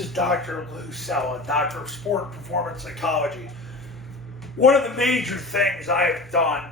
is Dr. Lou Cella, Doctor of Sport and Performance Psychology. One of the major things I've done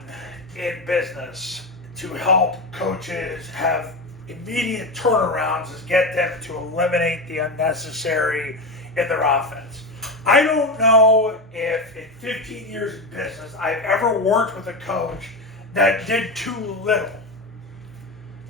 in business to help coaches have immediate turnarounds is get them to eliminate the unnecessary in their offense. I don't know if in 15 years of business I've ever worked with a coach that did too little.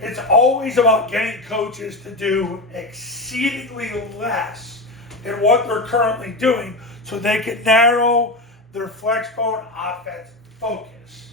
It's always about getting coaches to do exceedingly less than what they're currently doing so they can narrow their Flexbone offense focus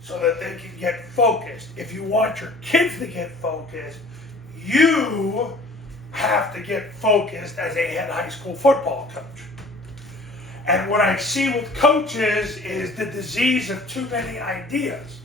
so that they can get focused. If you want your kids to get focused, you have to get focused as a head high school football coach. And what I see with coaches is the disease of too many ideas.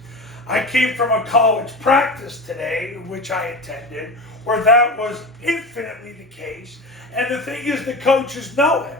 I came from a college practice today, which I attended, where that was infinitely the case. And the thing is, the coaches know it.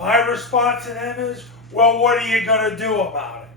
My response to them is, well, what are you going to do about it?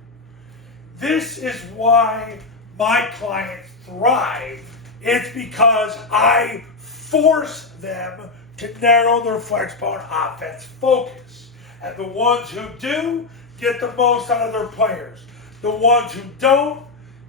This is why my clients thrive. It's because I force them to narrow their Flexbone offense focus. And the ones who do get the most out of their players. The ones who don't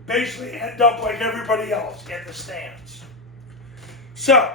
basically end up like everybody else in the stands. So,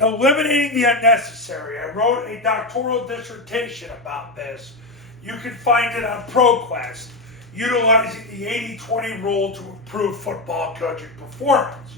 eliminating the unnecessary. I wrote a doctoral dissertation about this. You can find it on ProQuest, utilizing the 80-20 rule to improve football coaching performance.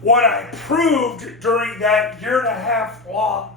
What I proved during that 1.5 year long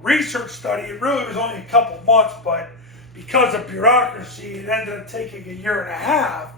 research study, it really was only a couple months, but because of bureaucracy, it ended up taking 1.5 years.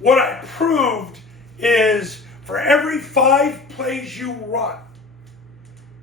What I proved is for every 5 plays you run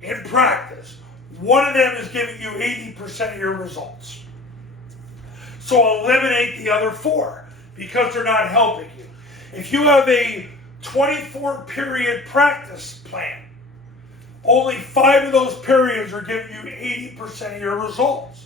in practice, one of them is giving you 80% of your results. So eliminate the other 4 because they're not helping you. If you have a 24-period practice plan, only 5 of those periods are giving you 80% of your results.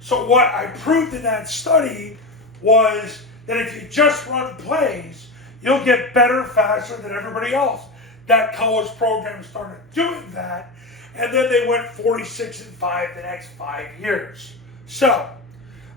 So what I proved in that study was that if you just run plays, you'll get better faster than everybody else. That college program started doing that, and then they went 46-5 the next 5 years. So,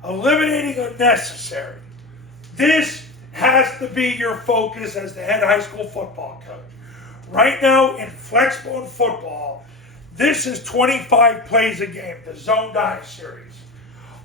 eliminating unnecessary. This has to be your focus as the head high school football coach. Right now in Flexbone football, this is 25 plays a game, the zone dive series.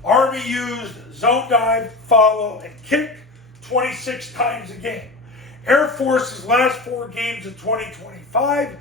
Army used zone dive, follow, and kick 26 times a game. Air Force's last 4 games of 2025,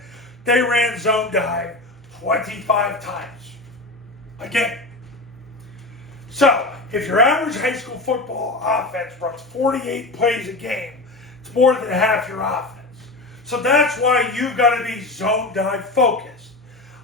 they ran zone dive 25 times a game. So, if your average high school football offense runs 48 plays a game, it's more than half your offense. So that's why you've got to be zone dive focused.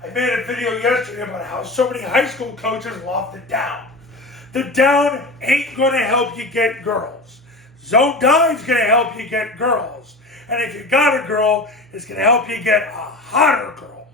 I made a video yesterday about how so many high school coaches love the down. The down ain't going to help you get girls. Zone dive's going to help you get girls. And if you got a girl, it's going to help you get a hotter girl.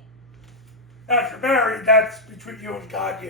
Now, if you're married, that's between you and God.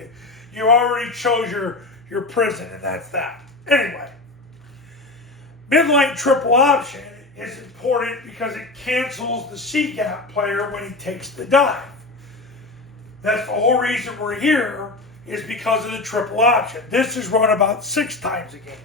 You already chose your prison, and that's that. Anyway, midline triple option is important because it cancels the C-gap player when he takes the dive. That's the whole reason we're here, is because of the triple option. This is run about 6 times a game.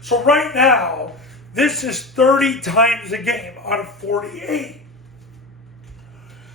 So right now, this is 30 times a game out of 48.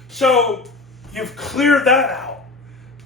So you've cleared that out.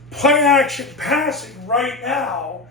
Play action passing right now,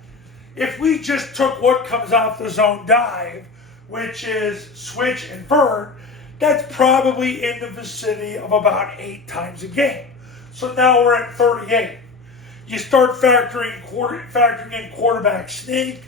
if we just took what comes off the zone dive, which is switch and burn, that's probably in the vicinity of about 8 times a game. So now we're at 38. You start factoring in quarterback sneak,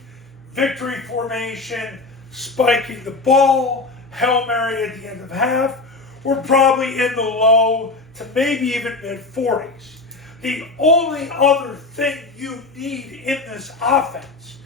victory formation, spiking the ball, Hail Mary at the end of half. We're probably in the low to maybe even mid-40s. The only other thing you need in this offense,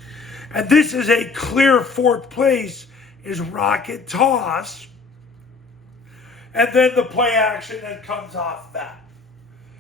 and this is a clear 4th place, is rocket toss, and then the play action that comes off that.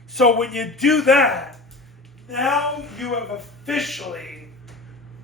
So when you do that, now you have officially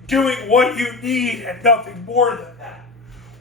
doing what you need and nothing more than that.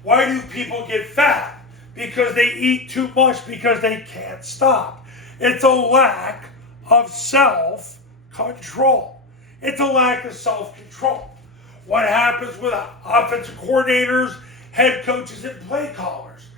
Why do people get fat? Because they eat too much because they can't stop. It's a lack of self control. It's a lack of self-control. What happens with offensive coordinators, head coaches, and play callers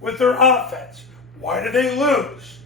with their offense? Why do they lose?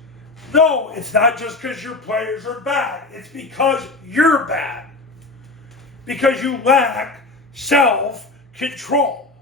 No, it's not just because your players are bad. It's because you're bad. Because you lack self-control.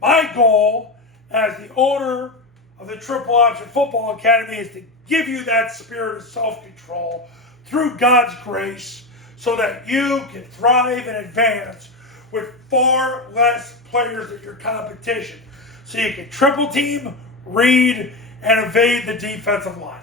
My goal as the owner of the Triple Option Football Academy is to give you that spirit of self-control through God's grace so that you can thrive and advance with far less players than your competition. So you can triple team, read, and evade the defensive line.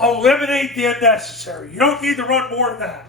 Eliminate the unnecessary. You don't need to run more than that.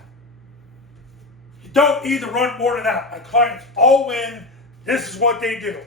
You don't need to run more than that. My clients all win. This is what they do.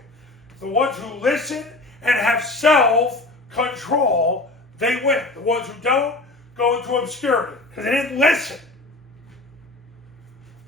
The ones who listen and have self-control, they win. The ones who don't go into obscurity because they didn't listen.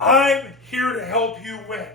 I'm here to help you win.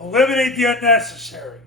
Eliminate the unnecessary.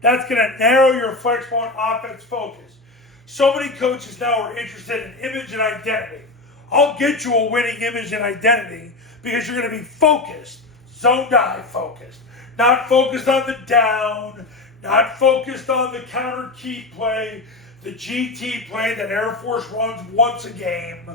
That's going to narrow your Flexbone offense focus. So many coaches now are interested in image and identity. I'll get you a winning image and identity because you're going to be focused, zone dive focused. Not focused on the down, not focused on the counter key play, the GT play that Air Force runs once a game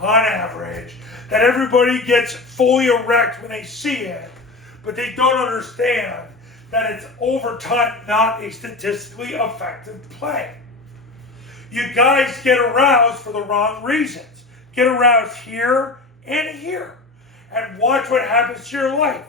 on average, that everybody gets fully erect when they see it, but they don't understand that it's over time not a statistically effective play. You guys get aroused for the wrong reasons. Get aroused here and here. And watch what happens to your life.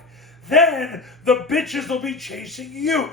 Then the bitches will be chasing you.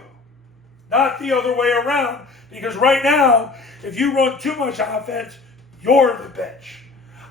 Not the other way around. Because right now, if you run too much offense, you're the bitch.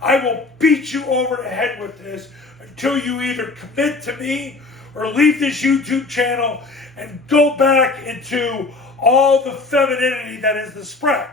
I will beat you over the head with this until you either commit to me or leave this YouTube channel and go back into all the femininity that is the spread.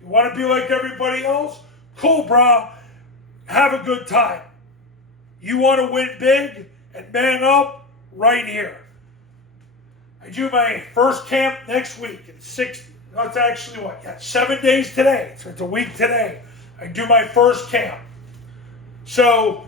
You want to be like everybody else? Cool, brah. Have a good time. You want to win big and man up? Right here. I do my first camp next week. It's 7 days today. So it's a week today. I do my first camp. So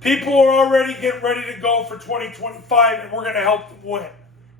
people are already getting ready to go for 2025 and we're going to help them win.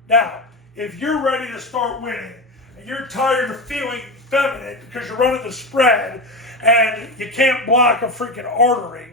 Now, if you're ready to start winning and you're tired of feeling feminine because you're running the spread and you can't block a freaking artery,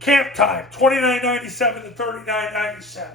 camp time, $29.97 to $39.97,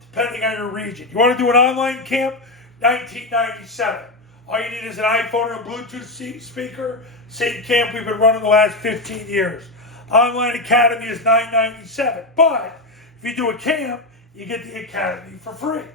depending on your region. You want to do an online camp? $19.97. All you need is an iPhone and a Bluetooth speaker. Same camp we've been running the last 15 years. Online Academy is $9.97. But if you do a camp, you get the Academy for free.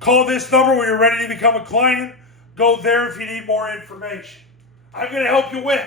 Call this number when you're ready to become a client. Go there if you need more information. I'm going to help you win.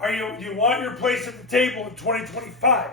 Do you want your place at the table in 2025?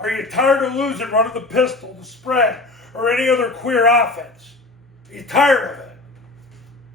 Are you tired of losing, running the pistol, the spread, or any other queer offense? Are you tired of it?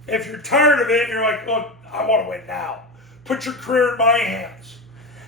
If you're tired of it and you're like, look, I want to win now. Put your career in my hands.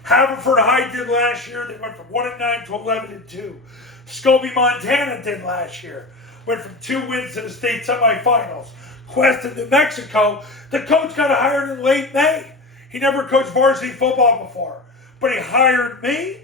Haverford High did last year. They went from 1-9 to 11-2. Scobie, Montana did last year. Went from 2 wins to the state semifinals. Quest in New Mexico, the coach got hired in late May. He never coached varsity football before. But he hired me,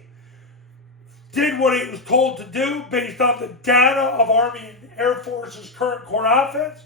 did what he was told to do based on the data of Army and Air Force's current core offense,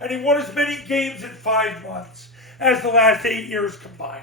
and he won as many games in 5 months as the last 8 years combined.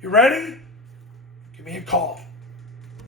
You ready? Give me a call.